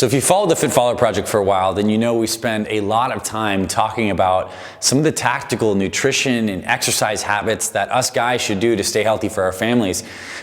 So if you followed the Fit Follower Project for a while, then you know we spend a lot of time talking about some of the tactical nutrition and exercise habits that us guys should do to stay healthy for our families.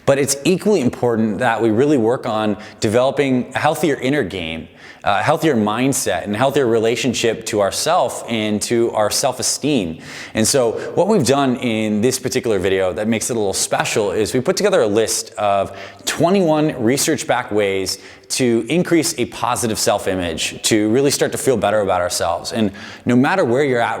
But it's equally important that we really work on developing a healthier inner game, a healthier mindset, and a healthier relationship to ourself and to our self-esteem. And so what we've done in this particular video that makes it a little special is we put together a list of 21 research-backed ways to increase a positive self-image, to really start to feel better about ourselves. And no matter where you're at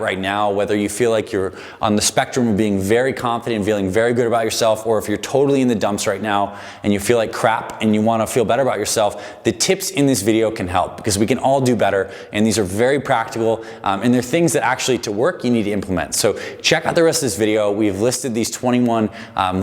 right now, whether you feel like you're on the spectrum of being very confident and feeling very good about yourself, or if you're totally in the dumps right now and you feel like crap and you want to feel better about yourself, the tips in this video can help because we can all do better. And these are very practical and they're things that actually to work you need to implement. So check out the rest of this video. We've listed these 21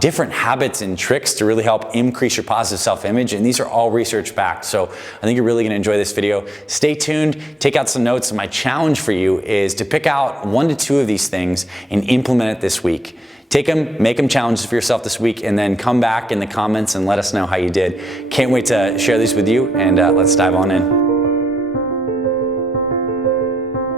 different habits and tricks to really help increase your positive self-image. And these are all research-backed. So I think you're really going to enjoy this video. Stay tuned, take out some notes. And my challenge for you is to pick out 1 to 2 of these things and implement it this week. Take them, make them challenges for yourself this week, and then come back in the comments and let us know how you did. Can't wait to share these with you, and let's dive on in.